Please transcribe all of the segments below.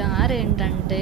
దారి ఏంటంటే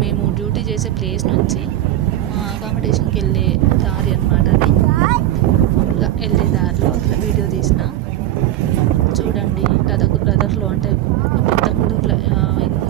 మేము డ్యూటీ చేసే ప్లేస్ నుంచి మా అకామిడేషన్కి వెళ్ళే దారి అన్నమాట. అది మామూలుగా వెళ్ళే దారిలో అట్లా వీడియో తీసిన. చూడండి గదర్లో అంటే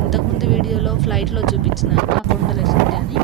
ఇంతకుముందు వీడియోలో ఫ్లైట్లో చూపించిన ఆ కొండలు ఎట్లుంటాయి అని,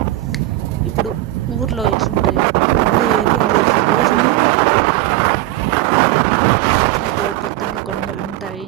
ఇప్పుడు ఊర్లో ఎట్లుంటాయి కొత్తగా కొండలు ఉంటాయి.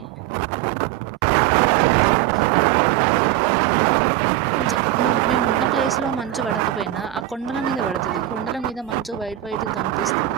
మేము ఉన్న ప్లేస్లో మంచు పడకపోయినా ఆ కొండల మీద పడుతుంది. కొండల మీద మంచు వైట్ కనిపిస్తుంది.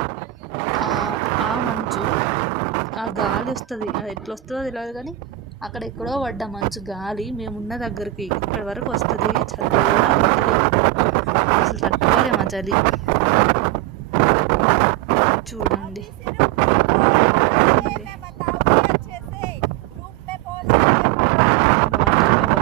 ఆ మంచు ఆ గాలి వస్తుంది, అది ఎట్లా వస్తుందో తెలియదు కానీ అక్కడ ఎక్కడో పడ్డ మంచు గాలి మేమున్న దగ్గరికి ఇక్కడి వరకు వస్తుంది. చల్లగా అసలు తట్టుకోలేము ఆ చలి. చూడండి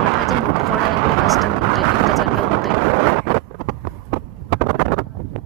వాటర్ ముట్టుకోవడానికి కష్టం ఉంటాయి, ఇంత చల్లగా ఉంటాయి.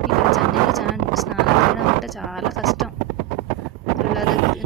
ఇక్కడ చెన్నైలో స్నానం చేయడం అంటే చాలా కష్టం.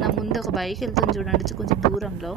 నా ముందు ఒక బైక్ వెళ్తుంది చూడండి, కొంచెం దూరంలో.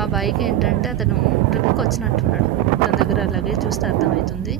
ఆ బైక్ ఏంటంటే అతను ట్రిప్కి వచ్చినట్టున్నాడు. తన దగ్గర లగేజ్ చూస్తే అర్థమవుతుంది.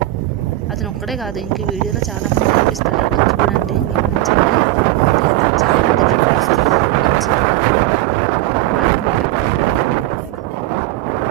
అతను ఒక్కడే కాదు, ఇంక వీడియోలో చాలా మంది కనిపిస్తారు. చూడండి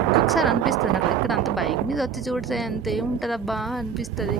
ఒక్కొక్కసారి అనిపిస్తుంది నాకు ఇక్కడ అంత బైక్ మీద వచ్చి చూడితే అంత ఏముంటుందబ్బా అనిపిస్తుంది.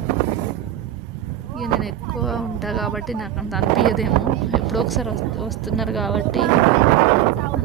ఇక నేను ఎక్కువ ఉంటా కాబట్టి నాకు అంత అనిపించదేమో, ఎప్పుడో ఒకసారి వస్తున్నారు కాబట్టి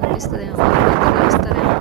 అనిపిస్తుందేమో, వస్తారేమో.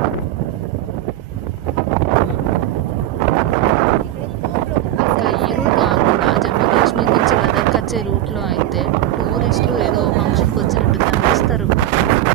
ఇంకా ఈ రూట్ కాకుండా జమ్మూ కాశ్మీర్ నుంచి లదాఖ్ వచ్చే రూట్లో అయితే టూరిస్టులు ఏదో ఫంక్షన్కి వచ్చినట్టు కనిపిస్తారు.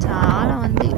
చాలామంది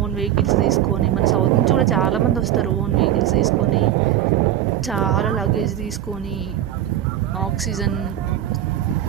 ఓన్ వెహికల్స్ తీసుకొని, మన సౌత్ నుంచి కూడా చాలామంది వస్తారు ఓన్ వెహికల్స్ తీసుకొని, చాలా లగేజ్ తీసుకొని, ఆక్సిజన్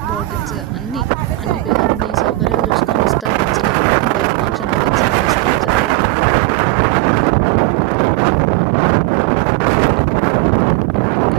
బాటిల్స్ అన్నీ సౌకర్యాలు చూసుకొని వస్తారు. ఫంక్షన్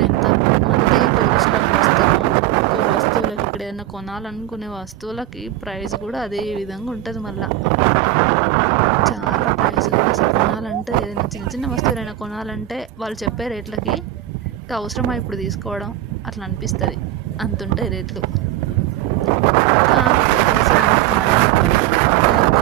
ఎంతమంది టూరిస్టులు వస్తారు. వస్తువులకి ఇక్కడ ఏదైనా కొనాలనుకునే వస్తువులకి ప్రైస్ కూడా అదే విధంగా ఉంటుంది. మళ్ళీ చాలా ప్రైస్ కూడా అసలు కొనాలంటే ఏదైనా చిన్న వస్తువులైనా కొనాలంటే వాళ్ళు చెప్పే రేట్లకి ఇంకా అవసరమా ఇప్పుడు తీసుకోవడం అట్లా అనిపిస్తుంది. అంతుంటాయి రేట్లు.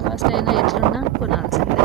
ఫస్ట్ అయినా ఎట్లున్నా కొనాల్సిందే.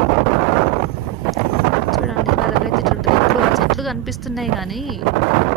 చూడండి అలాగైతే ఇట్లుంటుంది. ఇప్పుడు చెట్లు కనిపిస్తున్నాయి కానీ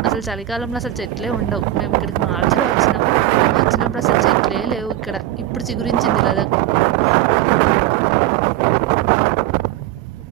అసలు చలికాలంలో అసలు చెట్లే ఉండవు. మేము ఇక్కడికి మార్చిలో వచ్చినప్పుడు అసలు చెట్లే లేవు ఇక్కడ. ఇప్పుడు చిగురించింది కదా